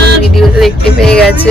এখন ভিডিওতে দেখতে পেয়ে গেছে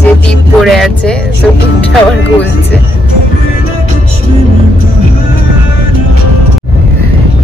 যে টিপ পড়ে আছে, সো টিপটা আবার খুলছে।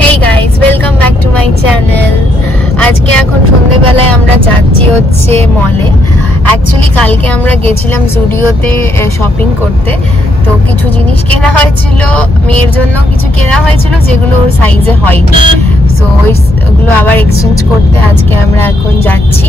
Hey guys, welcome back to my channel. আজকে এখন সন্ধ্যেবেলায় আমরা যাচ্ছি হচ্ছে মলে। অ্যাকচুয়ালি কালকে আমরা গেছিলাম জুডিওতে শপিং করতে, তো কিছু জিনিস কেনা হয়েছিল, মেয়ের জন্য কিছু কেনা হয়েছিল যেগুলো ওর সাইজে হয়নি, সো ওইগুলো আবার এক্সচেঞ্জ করতে আজকে আমরা এখন যাচ্ছি।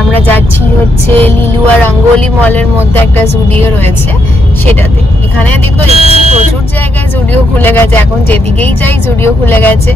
আমরা যাচ্ছি হচ্ছে লিলুয়া রঙ্গোলি মলের মধ্যে একটা জুডিও রয়েছে সেটাতে। এখানে দেখছি প্রচুর জায়গায় জুডিও খুলে গেছে, এখন যেদিকেই যাই জুডিও খুলে গেছে।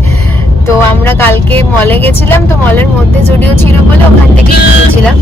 তো আমরা কালকে মলে গেছিলাম, তো মলের মধ্যে জুডিও ছিল বলে ওখান থেকেই কিনেছিলাম,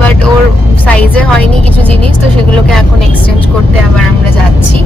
বাট ওর সাইজে হয়নি কিছু জিনিস, তো সেগুলোকে এখন এক্সচেঞ্জ করতে আবার আমরা যাচ্ছি।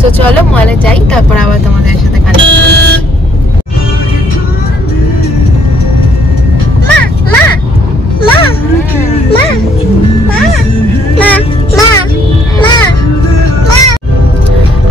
সো চলো মলে যাই, তারপর আবার তোমাদের সাথে কানেক্ট করছি।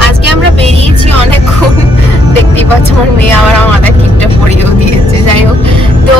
আজকে আমরা বেরিয়েছি অনেকক্ষণ, দেখতেই পাচ্ছ আমার মেয়ে আবার আমার মাথায় টিপটা পরিয়েও দিয়েছে। যাই হোক, তো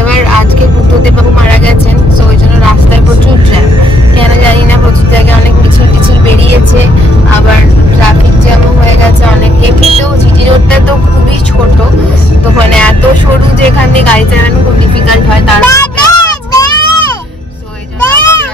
এবার আজকে বুদ্ধদেব বাবু মারা গেছেন, তো ওই জন্য রাস্তায় প্রচুর জ্যাম, কেন জানি না, প্রচুর জায়গায় অনেক মিছিল টিছিল বেরিয়েছে, আবার ট্রাফিক জ্যামও হয়ে গেছে অনেক। এমনিতেও জিটি রোডটা তো খুবই ছোট, তো মানে এত সরু যে এখান দিয়ে গাড়ি চালানো খুব ডিফিকাল্ট হয়, তার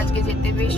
আজকে যেতে বেশ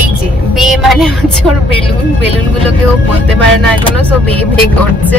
এই যে বে মানে হচ্ছে ওর বেলুন গুলোকে ও বলতে পারে না এখনো, সো বে বে করছে।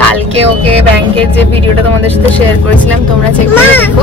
কালকে ওকে ব্যাংকের যে ভিডিওটা তোমাদের সাথে শেয়ার করেছিলাম, তোমরা চেক করে দেখো,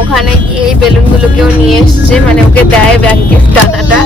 ওখানে গিয়ে এই বেলুন গুলোকেও নিয়ে এসছে, মানে ওকে দেয় ব্যাংকের টাকাটা,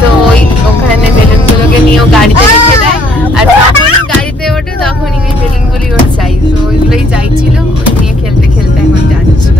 তো ওই ওখানে বেলুন গুলোকে নিয়ে ও গাড়িতে রেখে দেয়, আর যখনই গাড়িতে ওঠে তখনই ওই বেলুন গুলি ওর চাই, তো ওইগুলোই চাইছিল, ওই নিয়ে খেলতে খেলতে এখন যাচ্ছে।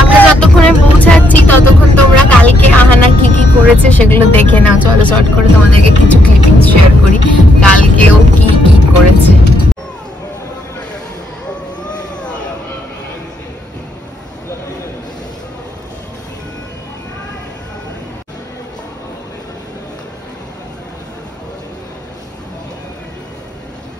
আমরা যতক্ষণে পৌঁছাচ্ছি ততক্ষণ তোমরা কালকে আহানা কি কি করেছে সেগুলো দেখে নাও। চলো শর্ট করে তোমাদেরকে কিছু ক্লিপিংস শেয়ার করি কালকে ও কি কি করেছে।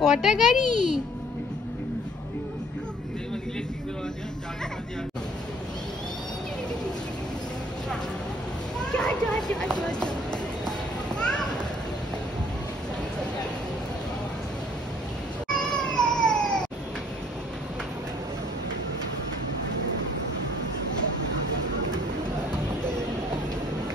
কটা গাড়ি?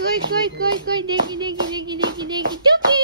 কই কই কই কই দেখি দেখি দেখি দেখি দেখি টুকি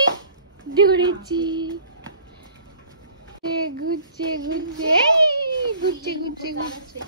দৌড়েছি, ঘুরছে ঘুরছে ঘুরছে ঘুরছে ঘুরছে।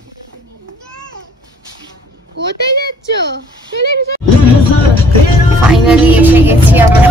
কোথায় যাচ্ছ? চলে ফাইনালি এসে গেছি আমরা।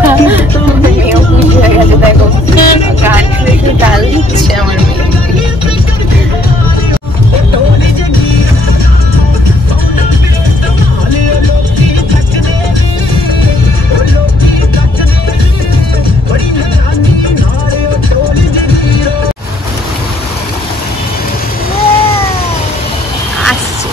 মেয়েও খুশি হয়ে গেছে, দেখো গান শুনে তাল দিচ্ছে আমার মেয়ে।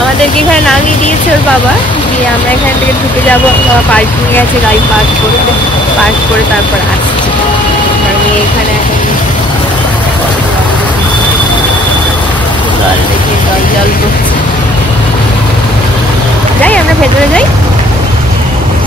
আমাদেরকে এখানে নামিয়ে দিয়েছে ওর বাবা, দিয়ে আমরা এখান থেকে ঢুকে যাবো। বাবা পার্কিং গেছে, গাড়ি পার্ক করে তারপর আসছে। আমি এখানে এখন জল দেখে জল করছে। যাই আমরা ভেতরে যাই,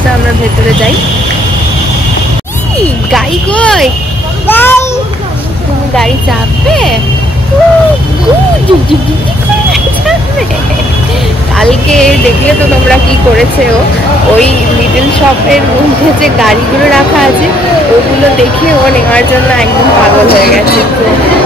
তো আমরা ভেতরে যাই। গাড়ি কই? তুমি গাড়ি চাপবে? কালকে দেখলে তো তোমরা কি করেছে, ওই লিটল শপের মধ্যে যে গাড়িগুলো রাখা আছে ওগুলো দেখে ও নেওয়ার জন্য একদম পাগল হয়ে গেছে,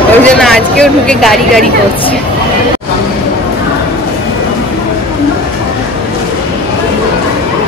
তো ওই জন্য আজকেও ঢুকে গাড়ি গাড়ি করছে।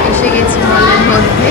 এসে গেছি মলের মধ্যে,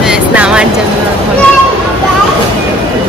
ব্যাস মার জন্য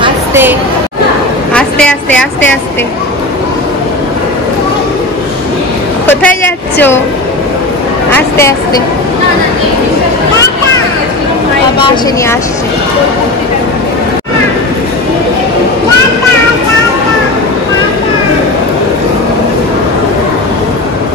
আস্তে আস্তে আস্তে আস্তে আস্তে। কোথায় যাচ্ছ? আস্তে আস্তে। বাবা আসেনি, আসছে।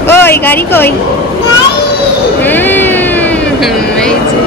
কই গাড়ি কই? এই যে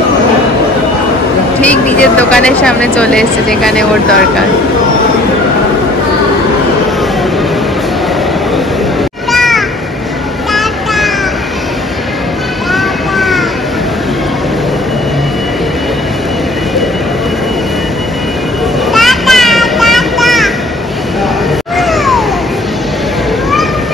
ঠিক নিজের দোকানের সামনে চলে এসেছে যেখানে ওর দরকার।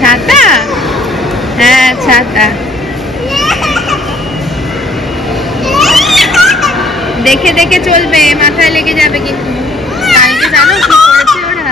ছাতা? হ্যাঁ ছাতা। দেখে দেখে চলবে, মাথায় লেগে যাবে কিন্তু। কালকে জানো কি করেছে ওরা?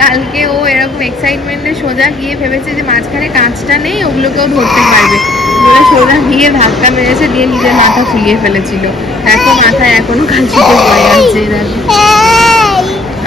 কালকে ও এরকম এক্সাইটমেন্টে সোজা গিয়ে ভেবেছে যে মাঝখানে কাঁচটা নেই, ওগুলোকেও ধরতে পারবে বলে সোজা গিয়ে ধাক্কা মেরেছে, দিয়ে নিজের মাথা ফুলিয়ে ফেলেছিল। দেখো মাথায় এখনো কাঁচিতে পড়ে আছে।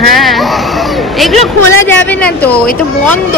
হ্যাঁ এগুলো খোলা যাবে না তো, এ তো বন্ধ,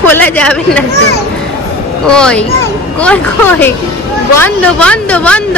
খোলা যাবে না তো। ওই কই কই, বন্ধ বন্ধ বন্ধ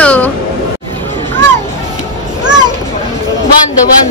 বন্ধ বন্ধ।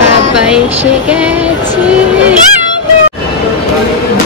বাবা এসে গেছে,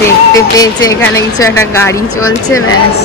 দেখতে পেয়েছে এখানে কিছু একটা গাড়ি চলছে, ব্যাস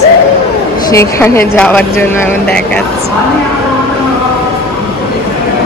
সেখানে যাওয়ার জন্য এখন দেখাচ্ছে।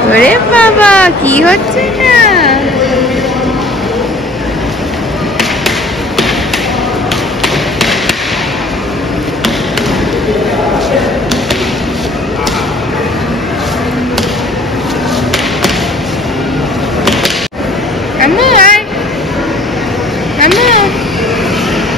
ওরে বাবা কি হচ্ছে না?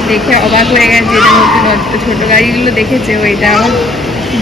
দেখে অবাক হয়ে গেছে, এটা নতুন ছোট গাড়িগুলো দেখেছে, ওইটা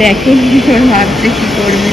দেখেনি, ভাবছে কি করবে।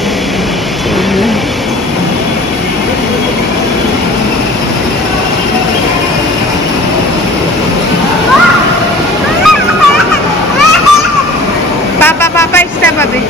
পাপা পাপা এক্সট্রা পাবে।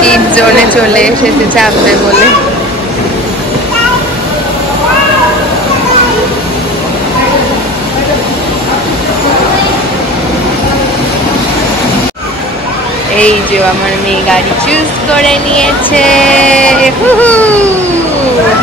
কিড জোনে চলে এসেছে চাপবে বলে। এই যে আমার মেয়ে গাড়ি চুজ করে নিয়েছে,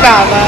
বাবা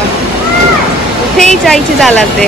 উঠেই চাইছে চালাতে।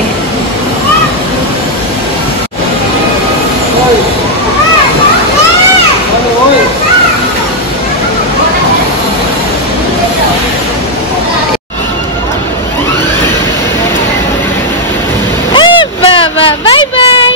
বাবা বাই বাই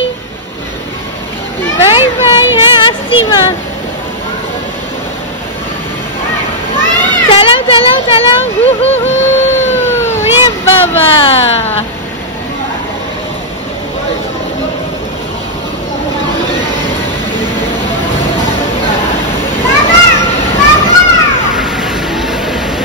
বাই বাই। হ্যাঁ আসছি মা, চালাও চালাও চালাও। হু হু হু, এ বাবা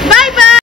বাই বাই।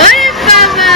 ওরে বাবা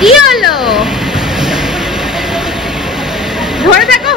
কি হলো? ধরে দেখো,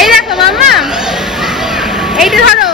এই দেখো মামা, এইটা ধরো।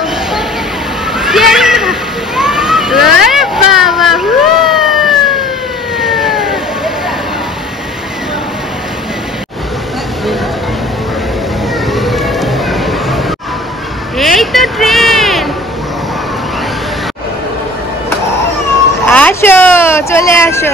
বাবা এই তো ট্রেন, আসো চলে আসো।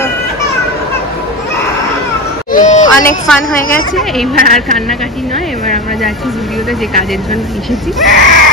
অনেক ফান হয়ে গেছে, এইবার আর কান্নাকাটি নয়। এবার আমরা যাচ্ছি জুডিওতে, যে কাজের জন্য এসেছি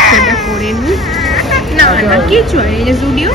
সেটা করে নিই। না না কিছু হয়, এই যে জুডিও।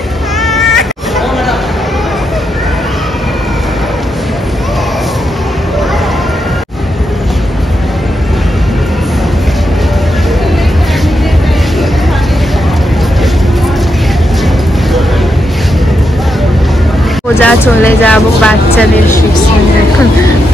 সোজা চলে যাবো বাচ্চাদের সেকশনে। এখন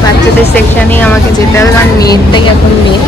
বাচ্চাদের সেকশনেই আমাকে যেতে হবে, কারণ মেয়েরটাই এখন মেয়ে।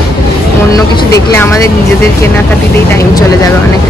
অন্য কিছু দেখলে আমাদের নিজেদের কেনাকাটিতেই টাইম চলে যাবে অনেক।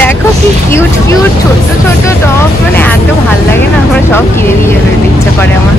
দেখো কি কিউট কিউট ছোট ছোট টপ, মানে এত ভাল লাগে না, আমার সব কিনে নিয়ে যেতে ইচ্ছা করে আমার।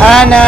Ana.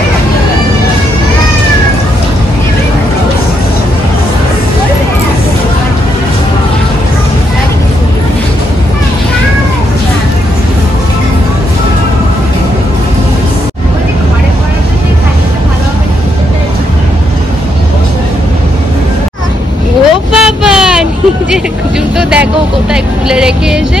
জুতো দেখো কোথায় খুলে রেখে এসে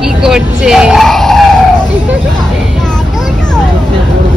কি করছে,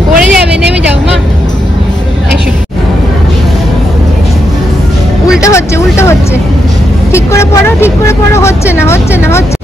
পড়ে যাবে, নেমে যাও মা। উল্টো হচ্ছে উল্টো হচ্ছে, ঠিক করে পড়ো ঠিক করে পড়ো, হচ্ছে না হচ্ছে না হচ্ছে।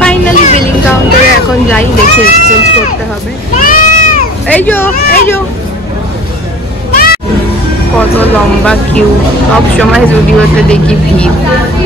ফাইনালি বিলিং কাউন্টারে এখন যাই, দেখে এক্সচেঞ্জ করতে হবে। এই যো কত লম্বা কিউ, সব সময় জুডিওতে দেখি ভিড়,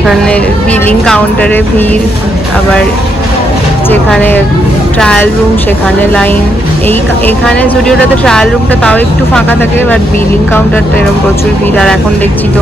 মানে বিলিং কাউন্টারে ভিড়, আবার যেখানে ট্রায়াল রুম সেখানে লাইন। এখানে জুডিওটাতে ট্রায়াল রুমটা তাও একটু ফাঁকা থাকে, বাট বিলিং কাউন্টারটা এরকম প্রচুর ভিড়। আর এখন দেখছি তো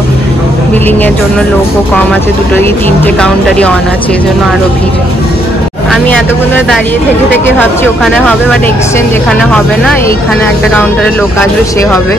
বিলিংয়ের জন্য লোকও কম আছে, দুটোই 3টে কাউন্টারই অন আছে, এই জন্য আরও ভিড়। আমি এতক্ষণ ধরে দাঁড়িয়ে থেকে ভাবছি ওখানে হবে, বাট এক্সচেঞ্জ এখানে হবে না, এইখানে একটা কাউন্টারে লোক আসবে, সে হবে।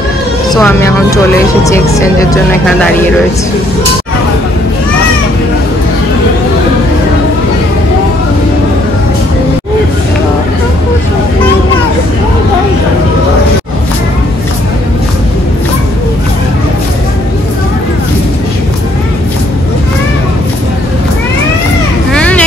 সো আমি এখন চলে এসেছি এক্সচেঞ্জের জন্য, এখানে দাঁড়িয়ে রয়েছি।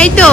এই তো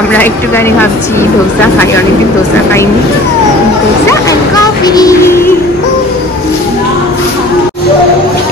আমরা একটুখানি ভাবছি ধোসা খাই, অনেকদিন ধোসা খাইনি। ধোসা আর কফি।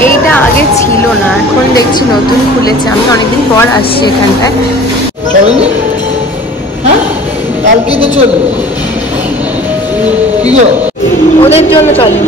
এইটা আগে ছিল না, এখন দেখছি নতুন খুলেছে। আমি অনেকদিন পর আসছি এখানটায়। ওদের জন্য চলে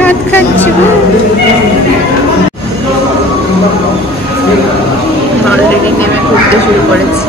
ভাত খাচ্ছি। অলরেডি নেমে ঘুরতে শুরু করেছি।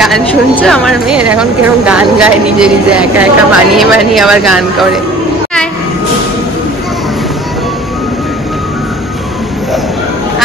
গান শুনছো? আমার মেয়ের এখন কেরম গান গায়, নিজে নিজে একা একা বানিয়ে বানিয়ে আবার গান করে।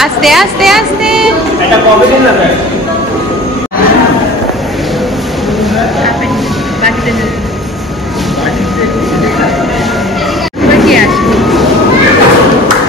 আস্তে আস্তে আস্তে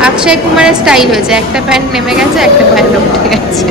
অক্ষয় কুমারের স্টাইল হয়েছে, একটা প্যান্ট নেমে গেছে, একটা প্যান্ট উঠে গেছে।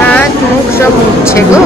হাত মুখ সব উঠছে গো।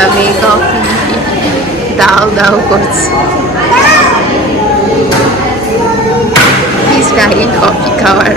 খাবে কফি, দাও দাও করছে। কি স্টাইল কফি খাওয়ার।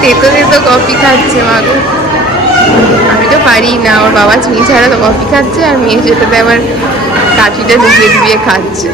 তেতো তেতো কফি খাচ্ছে মাগো। আমি তো পারি না, ওর বাবা চিনি ছাড়া তো কফি খাচ্ছে, আর মেয়ে যেটাতে আবার কাঠিটা ডুবিয়ে ডুবিয়ে খাচ্ছে।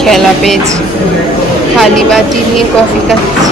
খেলা পেয়েছি, খালি বাটি নিয়ে কফি খাচ্ছি।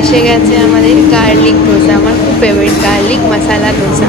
এসে গেছে আমাদের গার্লিক ডোসা, আমার খুব ফেভারিট গার্লিক মশালা ডোসা।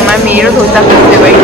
আমার মেয়েরও ডোসা খুব ফেভারিট।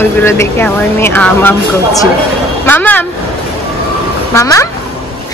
ওইগুলো দেখে আমার মেয়ে আম আম করছে। মামাম মামাম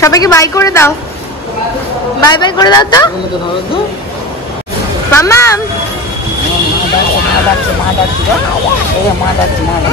সবাইকে বাই করে দাও, বাই বাই করে দাও তো মামাম,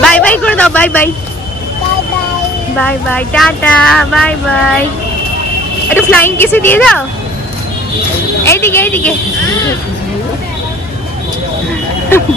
বাই বাই করে দাও, bye bye bye bye tata bye bye. একটু ফ্লাইং কিসে দিয়ে দাও, এইদিকে এইদিকে।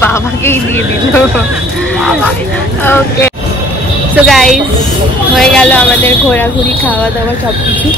বাবাকেই দিয়ে দিল। ওকে তো গাইস, হয়ে গেল আমাদের ঘোরাঘুরি, খাওয়া দাওয়া সব কিছু।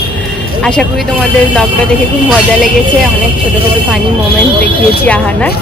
আশা করি তোমাদের ব্লগটা দেখে খুব মজা লেগেছে। অনেক ছোটো ছোটো ফানি মোমেন্ট দেখিয়েছি আহানার।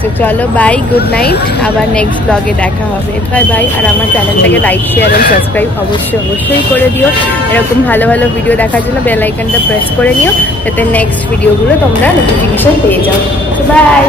তো চলো বাই, গুড নাইট, আবার নেক্সট ব্লগে দেখা হবে। Bye bye. আর আমার চ্যানেলটাকে লাইক শেয়ার এবং সাবস্ক্রাইব অবশ্যই করে দিও। এরকম ভালো ভালো ভিডিও দেখার জন্য বেল আইকনটা প্রেস করে নিও, যাতে নেক্সট ভিডিওগুলো তোমরা নোটিফিকেশন পেয়ে যাও। তো বাই।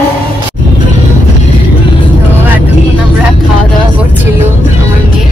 এতক্ষণ আমরা খাওয়া দাওয়া করছিল আমার মেয়ে।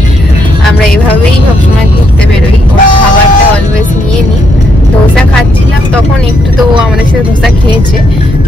আমরা এইভাবেই সবসময় ঘুরতে বেরোই, ওর খাবারটা অলওয়েজ নিয়ে নিই। ধোসা খাচ্ছিলাম তখন একটু, তো ও আমাদের সাথে ধোসা খেয়েছে,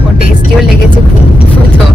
ওর টেস্টিও লেগেছে খুব। তো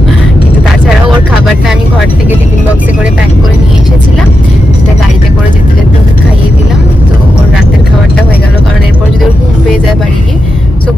কিন্তু তাছাড়াও ওর খাবারটা আমি ঘর থেকে টিফিন বক্সে করে প্যাক করে নিয়ে এসেছিলাম, সেটা গাড়িতে করে যেতে যেতে ওকে খাইয়ে দিলাম। তো ওর রাতের খাবারটা হয়ে গেল, কারণ এরপর যদি ওর ঘুম পেয়ে যায় বাড়ি গিয়ে, সো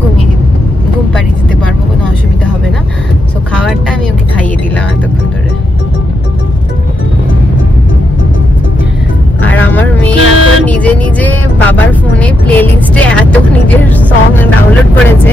ঘুম পাড়িয়ে দিতে পারবো, কোনো অসুবিধা হবে না। সো খাবারটা আমি ওকে খাইয়ে দিলাম এতক্ষণ ধরে। আর আমার মেয়ে এখন নিজে নিজে বাবার ফোনে প্লে লিস্টে এত নিজের সং ডাউনলোড করেছে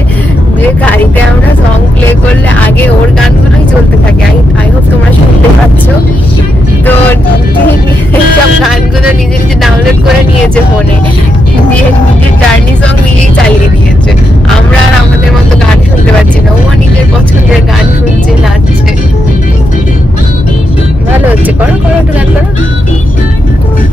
যে গাড়িতে আমরা সং প্লে করলে আগে ওর গানগুলোই চলতে থাকে। আই হোপ তোমরা শুনতে পাচ্ছ। তো সব গানগুলো নিজে নিজে ডাউনলোড করে নিয়েছে ফোনে, দিয়ে নিজে